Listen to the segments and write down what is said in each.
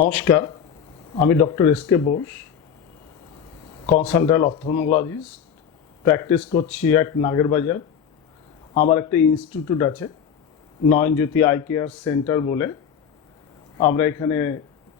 নমস্কার, আমি doctor S K Bose, consultant ophthalmologist, practice করছি এক নাগেরবাজার। আমার একটা ইনস্টিটিউট আছে নয়নজ্যোতি আই কেয়ার সেন্টার বলে। আমরা এখানে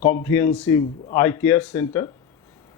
কম্প্রিহেন্সিভ আই কেয়ার সেন্টার।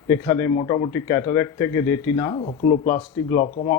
এখানে মোটামুটি ক্যাটারাক্ট থেকে রেটিনা, অকুলোপ্লাস্টি, গ্লকোমা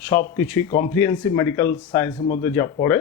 সব কিছুই কম্প্রিহেন্সিভ মেডিকেল সায়েন্সের মধ্যে যা পড়ে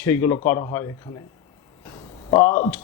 সেইগুলো করা হয় এখানে।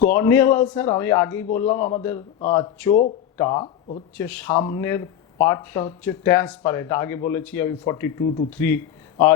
কর্নিয়াল আলসার আমি আগেই বললাম, আমাদের চোখটা হচ্ছে সামনের পার্টটা হচ্ছে ট্রান্সপারেন্ট। আগে বলেছি আমি 42 to 3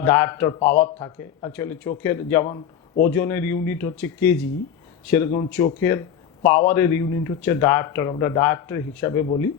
ডায়াপ্টার পাওয়ার থাকে। অ্যাকচুয়ালি চোখের যেমন ওজনের ইউনিট হচ্ছে কেজি, সেরকম চোখের পাওয়ারের ইউনিট হচ্ছে ডায়াপ্টার, আমরা ডায়াপ্টার হিসাবে বলি।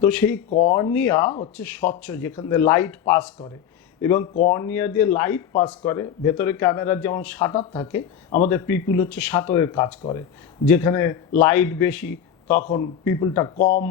তো সেই কর্নিয়া হচ্ছে স্বচ্ছ, যেখান দিয়ে লাইট পাস করে, এবং কর্নিয়া দিয়ে লাইট পাস করে। ভেতরে ক্যামেরার যেমন শাটার থাকে, আমাদের পিপুল হচ্ছে শাটারের কাজ করে। যেখানে লাইট বেশি তখন পিপুলটা কম,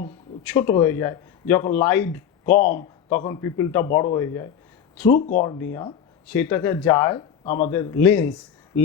ছোট হয়ে যায়। যখন লাইট কম তখন পিপুলটা বড় হয়ে যায়। থ্রু কর্নিয়া সেটাকে যায় আমাদের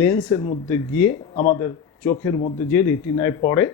লেন্সের মধ্যে গিয়ে আমাদের চোখের মধ্যে যে রেটিনায় পড়ে,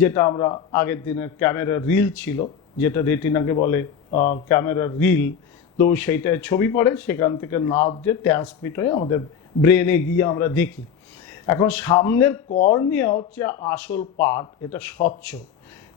যেটা আমরা আগের দিনের ক্যামেরা রিল ছিল, যেটা রেটিনাকে বলে ক্যামেরা রিল। তো সেইটায় ছবি পড়ে, সেখান থেকে নার্ভ দিয়ে ট্রান্সমিট হয়ে আমাদের ব্রেনে গিয়ে আমরা দেখি। এখন সামনের কর্নিয়া হচ্ছে আসল পার্ট, এটা স্বচ্ছ।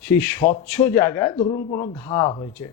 সেই স্বচ্ছ জায়গায় ধরুন কোনো ঘা হয়েছে,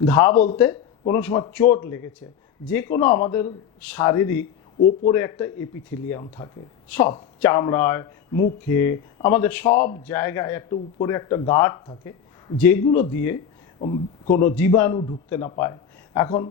ঘা বলতে কোনো সময় চোট লেগেছে, যে কোনো আমাদের শারীরিক ওপরে একটা এপিথেলিয়াম থাকে, সব চামড়ায়, মুখে, আমাদের সব জায়গায় একটা উপরে একটা গার্ড থাকে, যেগুলো দিয়ে কোনো জীবাণু ঢুকতে না পায়। এখন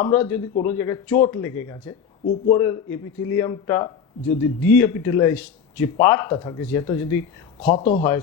আমরা যদি কোনো জায়গায় চোট লেগে গেছে, উপরের এপিথেলিয়ামটা যদি এপিথেলাইজ যে পার্টটা থাকে, সেটা যদি ক্ষত হয়,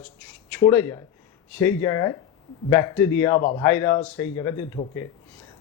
ছড়ে যায়, সেই জায়গায় ব্যাকটেরিয়া বা ভাইরাস সেই জায়গা দিয়ে ঢোকে।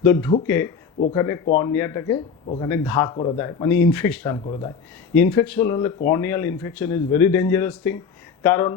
তো ঢুকে ওখানে কর্নিয়াটাকে ওখানে ঘা করে দেয়, মানে ইনফেকশান করে দেয়। ইনফেকশন হলে corneal infection is very dangerous thing. কারণ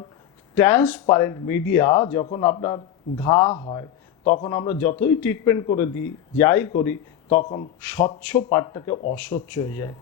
ট্রান্সপারেন্ট মিডিয়া যখন আপনার ঘা হয়, তখন আমরা যতই ট্রিটমেন্ট করে দিই, যাই করি, তখন স্বচ্ছ পার্টটাকে অস্বচ্ছ হয়ে যায়,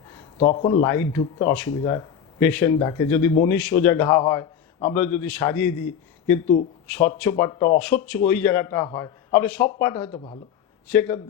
তখন লাইট ঢুকতে অসুবিধা হয়। পেশেন্ট দেখে, যদি মনির সোজা ঘা হয় আমরা যদি সারিয়ে দিই, কিন্তু স্বচ্ছ পার্টটা অস্বচ্ছ ওই জায়গাটা হয়, আপনার সব পার্ট হয়তো ভালো, সেখানে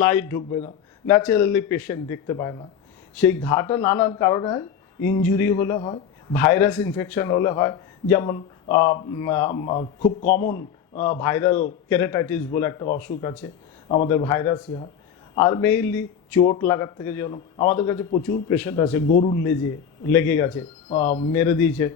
লাইট ঢুকবে না, ন্যাচারালি পেশেন্ট দেখতে পায় না। সেই ঘাটা নানান কারণে হয়, ইনজুরি হলে হয়, ভাইরাস ইনফেকশন হলে হয়, যেমন খুব কমন ভাইরাল কেরাটাইটিস বলে একটা অসুখ আছে, আমাদের ভাইরাসই হয়। আর মেইনলি চোট লাগার থেকে যেন আমাদের কাছে প্রচুর পেশেন্ট আছে গরুর লেগে গেছে, মেরে দিয়েছে,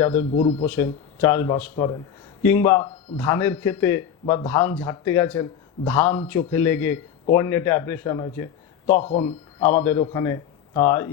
যাদের গরু পোষেন, চাষবাস করেন, কিংবা ধানের ক্ষেতে বা ধান ঝাড়তে গেছেন, ধান চোখে লেগে কর্নিয়াতে অ্যাব্রেশন হয়েছে, তখন আমাদের ওখানে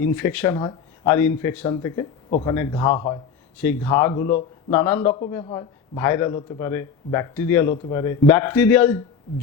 ইনফেকশন হয়, আর ইনফেকশন থেকে ওখানে ঘা হয়। সেই ঘাগুলো নানান রকমের হয়, ভাইরাল হতে পারে, ব্যাকটেরিয়াল হতে পারে। ব্যাকটেরিয়াল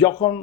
যখন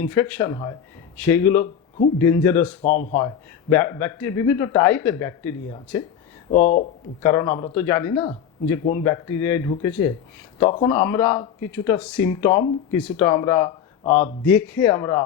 ইনফেকশন হয়, সেইগুলো খুব ডেঞ্জারাস ফর্ম হয়। ব্যাকটেরিয়া, বিভিন্ন টাইপের ব্যাকটেরিয়া আছে, কারণ আমরা তো জানি না যে কোন ব্যাকটেরিয়ায় ঢুকেছে। তখন আমরা কিছুটা সিমটম, কিছুটা আমরা দেখে আমরা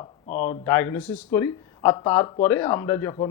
ডায়াগনোসিস করি, আর তারপরে আমরা যখন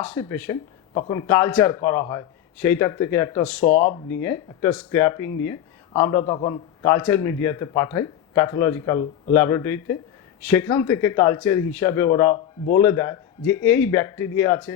আসে পেশেন্ট, তখন কালচার করা হয়। সেইটার থেকে একটা সব নিয়ে, একটা স্ক্র্যাপিং নিয়ে আমরা তখন কালচার মিডিয়াতে পাঠাই, প্যাথোলজিক্যাল ল্যাবরেটরিতে। সেখান থেকে কালচার হিসাবে ওরা বলে দেয় যে এই ব্যাকটেরিয়া আছে,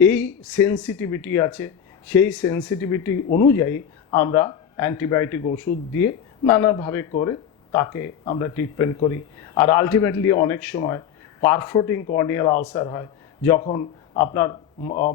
এই সেন্সিটিভিটি আছে। সেই সেন্সিটিভিটি অনুযায়ী আমরা অ্যান্টিবায়োটিক ওষুধ দিয়ে নানাভাবে করে তাকে আমরা ট্রিটমেন্ট করি। আর আলটিমেটলি অনেক সময় পারফোরেটিং কর্নিয়াল আলসার হয়, যখন আপনার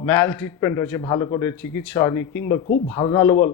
ম্যাল ট্রিটমেন্ট হয়েছে, ভালো করে চিকিৎসা হয়নি, কিংবা খুব ভালনারেবল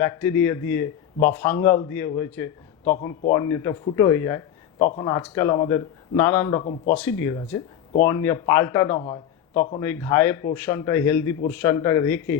ব্যাকটেরিয়া দিয়ে বা ফাঙ্গাল দিয়ে হয়েছে, তখন কর্নিয়াটা ফুটো হয়ে যায়। তখন আজকাল আমাদের নানান রকম প্রসিডিওর আছে, কর্নিয়া পাল্টানো হয়। তখন ওই ঘায়ে পোর্শনটা, হেলদি পোর্শনটা রেখে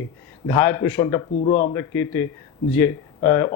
ঘায়ের পোর্শনটা পুরো আমরা কেটে, যে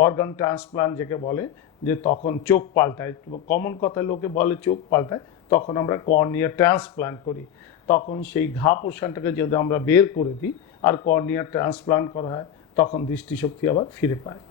অর্গান ট্রান্সপ্লান্ট যাকে বলে, যে তখন চোখ পাল্টায়, কমন কথা লোকে বলে চোখ পাল্টায়, তখন আমরা কর্নিয়া ট্রান্সপ্লান্ট করি। তখন সেই ঘা পোর্শনটাকে যদি আমরা বের করে দিই আর কর্নিয়া ট্রান্সপ্লান্ট করা হয়, তখন দৃষ্টিশক্তি আবার ফিরে পায়।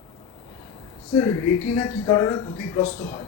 স্যার, রেটিনা কি কারণে ক্ষতিগ্রস্ত হয়?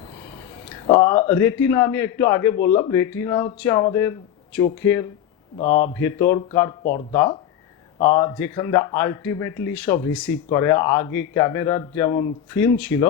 রেটিনা আমি একটু আগে বললাম, রেটিনা হচ্ছে আমাদের চোখের ভেতরকার পর্দা, যেখান দিয়ে আলটিমেটলি সব রিসিভ করে। আগে ক্যামেরার যেমন ফিল্ম ছিল,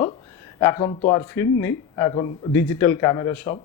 এখন তো আর ফিল্ম নেই, এখন ডিজিটাল ক্যামেরা সব।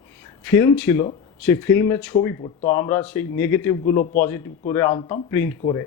ফিল্ম ছিল, সেই ফিল্মে ছবি পড়তো, আমরা সেই নেগেটিভগুলো পজিটিভ করে আনতাম প্রিন্ট করে।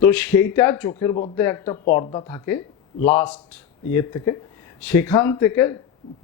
তো সেইটা চোখের মধ্যে একটা পর্দা থাকে লাস্ট থেকে, সেখান থেকে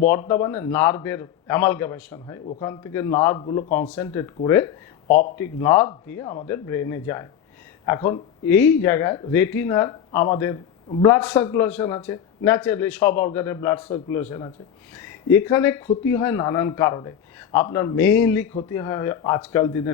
পর্দা মানে নার্ভের অ্যামালগামেশন হয়, ওখান থেকে নার্ভগুলো কনসেন্ট্রেট করে অপটিক নার্ভ দিয়ে আমাদের ব্রেনে যায়। এখন এই জায়গায় রেটিনার আমাদের ব্লাড সার্কুলেশন আছে, ন্যাচারালি সব অর্গানের ব্লাড সার্কুলেশন আছে। এখানে ক্ষতি হয় নানান কারণে। আপনার মেইনলি ক্ষতি হয় আজকাল দিনে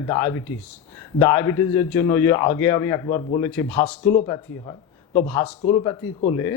ডায়াবেটিসের জন্য, যে আগে আমি একবার বলেছি ভাস্কুলোপ্যাথি হয়। তো ভাস্কুলোপ্যাথি হলে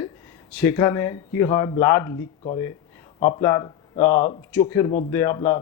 সেখানে কি হয়, ব্লাড লিক করে, আপনার চোখের মধ্যে আপনার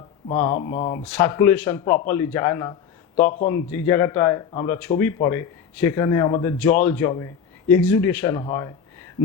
সার্কুলেশন প্রপারলি যায় না। তখন যে জায়গাটায় আমরা ছবি পড়ে সেখানে আমাদের জল জমে, এক্সুডেশন হয়,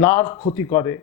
নার্ভ ক্ষতি করে।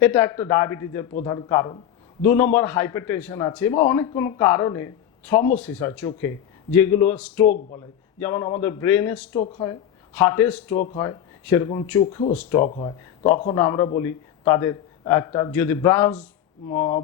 এটা একটা ডায়াবেটিসের প্রধান কারণ। 2 নম্বর হাইপারটেনশন আছে, বা অনেক কোনো কারণে থ্রম্বোসিস হয় চোখে, যেগুলো স্ট্রোক বলে। যেমন আমাদের ব্রেনে স্ট্রোক হয়, হার্টে স্ট্রোক হয়, সেরকম চোখেও স্ট্রোক হয়। তখন আমরা বলি তাদের একটা, যদি ব্রাঞ্চ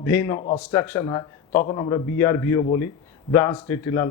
ভেইন অবস্ট্রাকশন হয় তখন আমরা BRVO বলি, branch retinal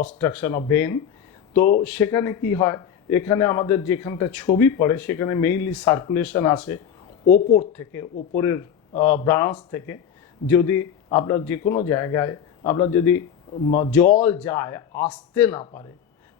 obstruction of vein. তো সেখানে কি হয়, এখানে আমাদের যেখানটা ছবি পড়ে সেখানে মেইনলি সার্কুলেশন আসে ওপর থেকে, ওপরের ব্রাঞ্চ থেকে। যদি আপনার যে কোনো জায়গায় আপনার যদি জল যায়, আসতে না পারে,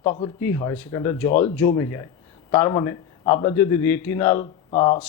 তখন কি হয়, সেখানটা জল জমে যায়। তার মানে আপনার যদি রেটিনাল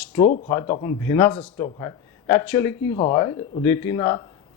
স্ট্রোক হয় তখন ভেনাস স্ট্রোক হয়। অ্যাকচুয়ালি কি হয়, রেটিনা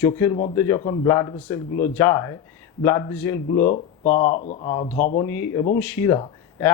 চোখের মধ্যে যখন ব্লাড ভেসেলগুলো যায়, ব্লাড ভেসেলগুলো ধমনী এবং শিরা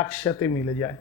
একসাথে মিলে যায়।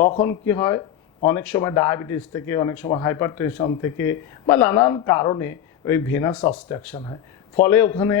তখন কি হয়, অনেক সময় ডায়াবেটিস থেকে, অনেক সময় হাইপারটেনশন থেকে, বা নানান কারণে ওই ভেনাস অবস্ট্রাকশন হয়। ফলে ওখানে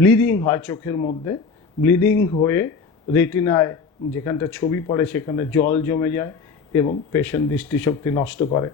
ব্লিডিং হয় চোখের মধ্যে, ব্লিডিং হয়ে রেটিনায় যেখানটা ছবি পড়ে সেখানে জল জমে যায় এবং পেশেন্ট দৃষ্টিশক্তি নষ্ট করে।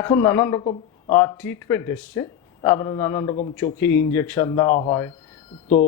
এখন নানান রকম ট্রিটমেন্ট এসছে, আমরা নানান রকম চোখে ইঞ্জেকশন দেওয়া হয়, তো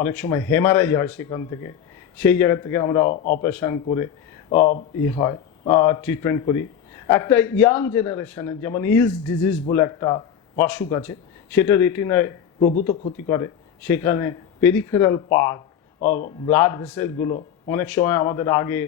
অনেক সময় হেমারেজ হয় সেখান থেকে, সেই জায়গা থেকে আমরা অপারেশন করে হয়, ট্রিটমেন্ট করি। একটা ইয়াং জেনারেশনের যেমন ইলস ডিজিজ বলে একটা অসুখ আছে, সেটা রেটিনায় প্রভূত ক্ষতি করে। সেখানে পেরিফেরাল পার্ট, ব্লাড ভেসেলগুলো, অনেক সময় আমাদের আগে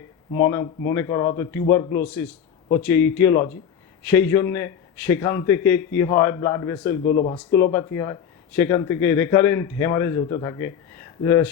মনে করা হতো টিউবারক্লোসিস হচ্ছে ইটিওলজি, সেই জন্যে সেখান থেকে কি হয়, ব্লাড ভেসেলগুলো ভাস্কুলোপ্যাথি হয়, সেখান থেকে রেকারেন্ট হেমারেজ হতে থাকে,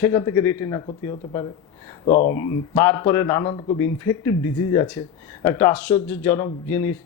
সেখান থেকে রেটিনা ক্ষতি হতে পারে। তো তারপরে নানান রকম ইনফেক্টিভ ডিজিজ আছে। একটা আশ্চর্যজনক জিনিস,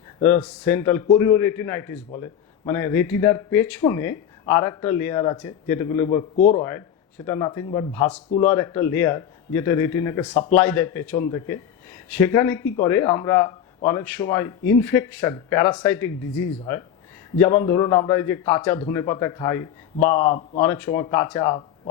সেন্ট্রাল কোরিওরেটিনাইটিস বলে, মানে রেটিনার পেছনে আর একটা লেয়ার আছে যেটাগুলো কোরয়েড, সেটা নাথিং বাট ভাস্কুলার একটা লেয়ার যেটা রেটিনাকে সাপ্লাই দেয় পেছন থেকে। সেখানে কি করে, আমরা অনেক সময় ইনফেকশন, প্যারাসাইটিক ডিজিজ হয়। যেমন ধরুন আমরা এই যে কাঁচা ধনেপাতা খাই, বা অনেক সময় কাঁচা,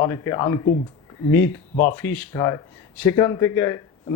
অনেকে আনকুকড মিট বা ফিশ খায়, সেখান থেকে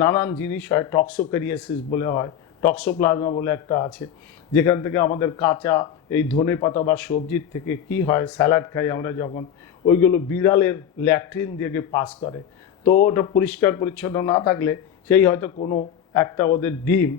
নানান জিনিস হয়, টক্সোক্যারিয়াসিস বলে হয়, টক্সোপ্লাজমা বলে একটা আছে, যেখান থেকে আমাদের কাঁচা এই ধনেপাতা বা সবজির থেকে কি হয়, স্যালাড খাই আমরা যখন, ওইগুলো বিড়ালের ল্যাট্রিন দিয়ে পাস করে। তো ওটা পরিষ্কার পরিচ্ছন্ন না থাকলে সেই হয়তো কোনো একটা ওদের ডিম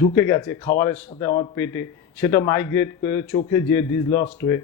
ঢুকে গেছে খাবারের সাথে আমার পেটে, সেটা মাইগ্রেট করে চোখে যে ডিসলস্ট হয়ে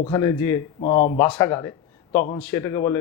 ওখানে যে বাসা গাড়ে, তখন সেটাকে বলে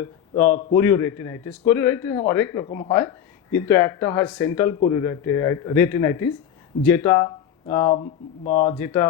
কোরিওরেটিনাইটিস। কোরিওরেটিনাইটিস অনেক রকম হয়, কিন্তু একটা হয় সেন্ট্রাল কোরিওরেটিনাইটিস, যেটা যেটা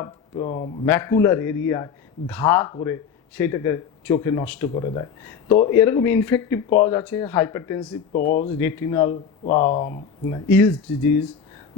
ম্যাকুলার এরিয়ায় ঘা করে সেইটাকে চোখে নষ্ট করে দেয়। তো এরকম ইনফেক্টিভ কজ আছে, hypertensive cause, retinal ills disease,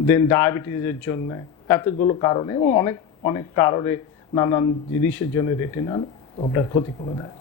then ডায়াবেটিসের জন্য, এতগুলো কারণে এবং অনেক অনেক কারণে নানান জিনিসের জন্য রেটিনাল আপনার ক্ষতি করে দেয়।